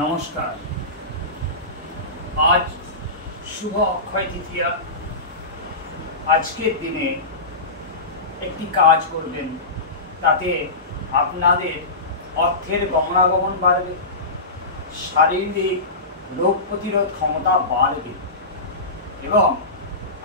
নমস্কার। আজ শুভ অক্ষয় তৃতীয়া। আজকের দিনে একটি কাজ করবেন, তাতে আপনাদের অর্থের গমনাগমন বাড়বে, শারীরিক রোগ প্রতিরোধ ক্ষমতা বাড়বে এবং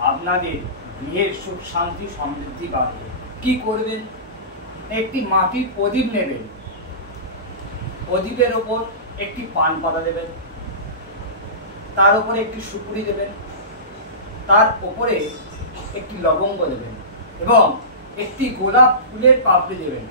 আপনাদের গৃহের সুখ শান্তি সমৃদ্ধি বাড়বে। কি করবেন? একটি মাটির প্রদীপ নেবেন, প্রদীপের ওপর একটি পান পাতা দেবেন, তার উপরে একটি সুপুরি দেবেন, তার উপরে একটি লবঙ্গ দেবেন এবং একটি গোলাপ ফুলের পাপড়ি দেবেন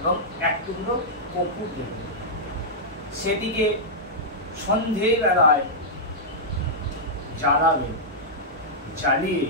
এবং এক টুকরো কর্পূর দেবেন। সেটিকে সন্ধেবেলায় জ্বালাবেন। জ্বালিয়ে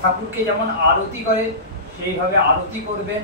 ঠাকুরকে যেমন আরতি করে সেইভাবে আরতি করবেন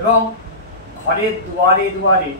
এবং ঘরের দুয়ারে দুয়ারে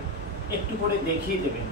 একটু করে দেখিয়ে দেবেন।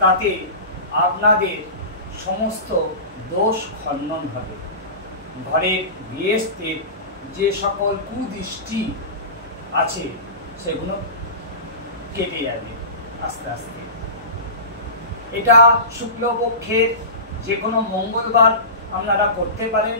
তাতে আপনাদের সমস্ত দোষ খণ্ডন হবে। ঘরের গৃহস্থের যে সকল কুদৃষ্টি আছে সেগুলো কেটে যাবে আস্তে আস্তে। এটা শুক্লপক্ষের যে কোনো মঙ্গলবার আপনারা করতে পারেন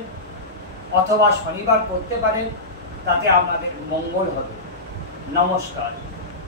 অথবা শনিবার করতে পারেন, তাতে আপনাদের মঙ্গল হবে। নমস্কার।